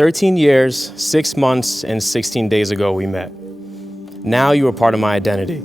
13 years, 6 months, and 16 days ago we met. Now you are part of my identity.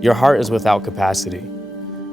Your heart is without capacity.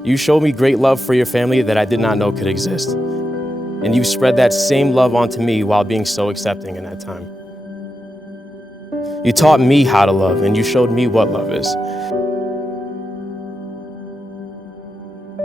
You showed me great love for your family that I did not know could exist. And you spread that same love onto me while being so accepting in that time. You taught me how to love, and you showed me what love is.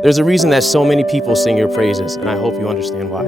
There's a reason that so many people sing your praises, and I hope you understand why.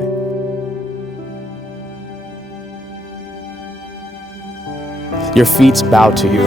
Your feet bow to you.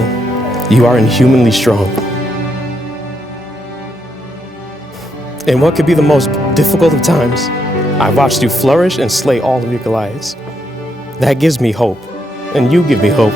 You are inhumanly strong. In what could be the most difficult of times, I watched you flourish and slay all of your Goliaths. That gives me hope, and you give me hope.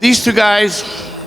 These two guys,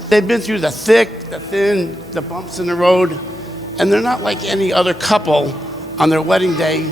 they've been through the thick, the thin, the bumps in the road, and they're not like any other couple on their wedding day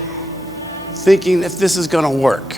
thinking if this is gonna work.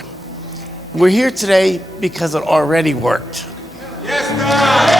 We're here today because it already worked. Yes, God!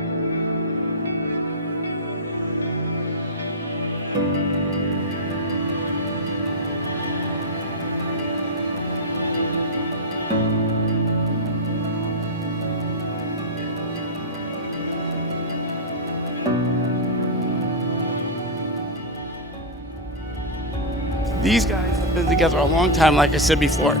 These guys have been together a long time, like I said before,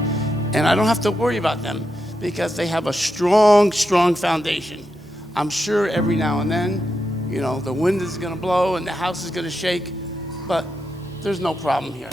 and I don't have to worry about them because they have a strong, strong foundation. I'm sure every now and then, the wind is gonna blow and the house is gonna shake, but there's no problem here.